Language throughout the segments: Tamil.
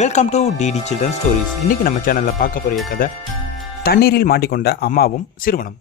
Welcome to DD children stories. இன்றைக்கி நம்ம சேனலில் பார்க்க போகிற கதை தண்ணீரில் மாட்டிக்கொண்ட அம்மாவும் சிறுவனும்.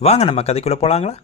வாங்க நம்ம கதைக்குள்ளே போகலாங்களா?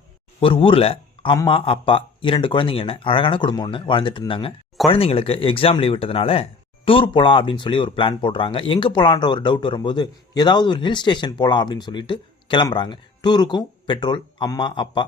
ஒரு ஊரில் அம்மா அப்பா 2 குழந்தைங்கன்னு அழகான குடும்பம் ஒன்று வாழ்ந்துட்டு இருந்தாங்க. குழந்தைங்களுக்கு எக்ஸாம் லீவ் விட்டதுனால டூர் போகலாம் அப்படின்னு சொல்லி ஒரு பிளான் போடுறாங்க. எங்கே போகலான்ற ஒரு டவுட் வரும்போது ஏதாவது ஒரு ஹில் ஸ்டேஷன் போகலாம் அப்படின்னு சொல்லிட்டு கிளம்புறாங்க. டூருக்கும் பெட்ரோல் அம்மா அப்பா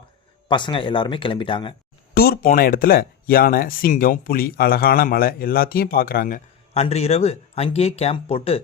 பசங்க எல்லாருமே கிளம்பிட்டாங்க. டூர் போன இடத்துல யானை, சிங்கம், புலி, அழகான மலை எல்லாத்தையும் பார்க்குறாங்க. அன்று இரவு அங்கேயே கேம்ப் போட்டு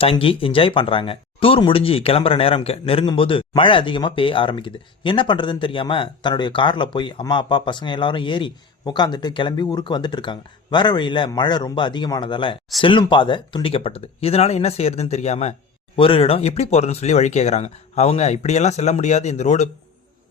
தங்கி என்ஜாய் பண்ணுறாங்க. டூர் முடிஞ்சு கிளம்புற நேரம் நெருங்கும்போது மழை அதிகமாக பெய்ய ஆரம்பிக்குது. என்ன பண்ணுறதுன்னு தெரியாமல் தன்னுடைய காரில் போய் அம்மா அப்பா பசங்க எல்லாரும் ஏறி உட்காந்துட்டு கிளம்பி ஊருக்கு வந்துட்டு இருக்காங்க. வர வழியில் மழை ரொம்ப அதிகமானதால் செல்லும் பாதை துண்டிக்கப்பட்டது. இதனால என்ன செய்யறதுன்னு தெரியாமல் ஒரு இடம் எப்படி போகிறதுன்னு சொல்லி வழி கேட்குறாங்க. அவங்க இப்படியெல்லாம் செல்ல முடியாது, இந்த ரோடு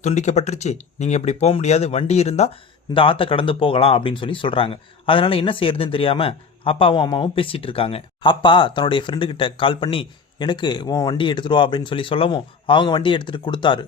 துண்டிக்கப்பட்டுருச்சு, நீங்கள் இப்படி போக முடியாது, வண்டி இருந்தால் இந்த ஆற்றை கடந்து போகலாம் அப்படின்னு சொல்லி சொல்கிறாங்க. அதனால் என்ன செய்யறதுன்னு தெரியாமல் அப்பாவும் அம்மாவும் பேசிகிட்டு இருக்காங்க. அப்பா தன்னுடைய ஃப்ரெண்டுக்கிட்ட கால் பண்ணி எனக்கு உன் வண்டி எடுத்துருவா அப்படின்னு சொல்லி சொல்லவும் அவங்க வண்டியை எடுத்துகிட்டு கொடுத்தாரு.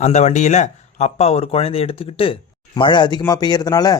அந்த வண்டியில் அப்பா ஒரு குழந்தைய எடுத்துக்கிட்டு மழை அதிகமாக பெய்யறதுனால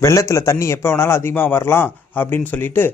வெள்ளத்தில் தண்ணி எப்போ வேணாலும் அதிகமாக வரலாம் அப்படின்னு சொல்லிட்டு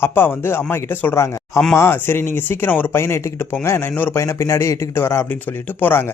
அப்பா அம்மா கிட்ட சொல்கிறாங்க. அம்மா சரி நீங்கள் சீக்கிரம் ஒரு பையனை இட்டுக்கிட்டு போங்க, நான் இன்னொரு பையனை பின்னாடியே இட்டுக்கிட்டு வரேன் அப்படின்னு சொல்லிட்டு போகிறாங்க.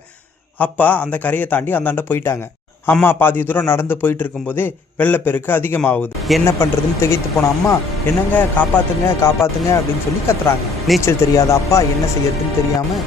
அப்பா அந்த கரையை தாண்டி அந்தாண்ட போயிட்டாங்க. அம்மா பாதி தூரம் நடந்து போயிட்டு இருக்கும்போதே வெள்ளப்பெருக்கு அதிகமாகுது. என்ன பண்ணுறதுன்னு திகைத்து போன அம்மா என்னங்க காப்பாற்றுங்க காப்பாற்றுங்க அப்படின்னு சொல்லி கத்துறாங்க. நீச்சல் தெரியாத அப்பா என்ன செய்யறதுன்னு தெரியாமல்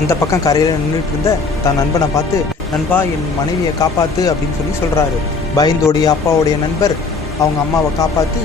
அந்த பக்கம் கரையில் நின்றுட்டு இருந்த தன் நண்பனை பார்த்து நண்பா என் மனைவியை காப்பாற்று அப்படின்னு சொல்லி சொல்கிறாரு. பயந்தோடைய அப்பாவுடைய நண்பர் அவங்க அம்மாவை காப்பாற்றி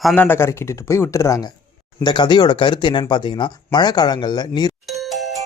அந்தாண்ட கரைக்கிட்டு போய் விட்டுடுறாங்க. இந்த கதையோட கருத்து என்னன்னு பார்த்தீங்கன்னா, மழை காலங்களில் நீர்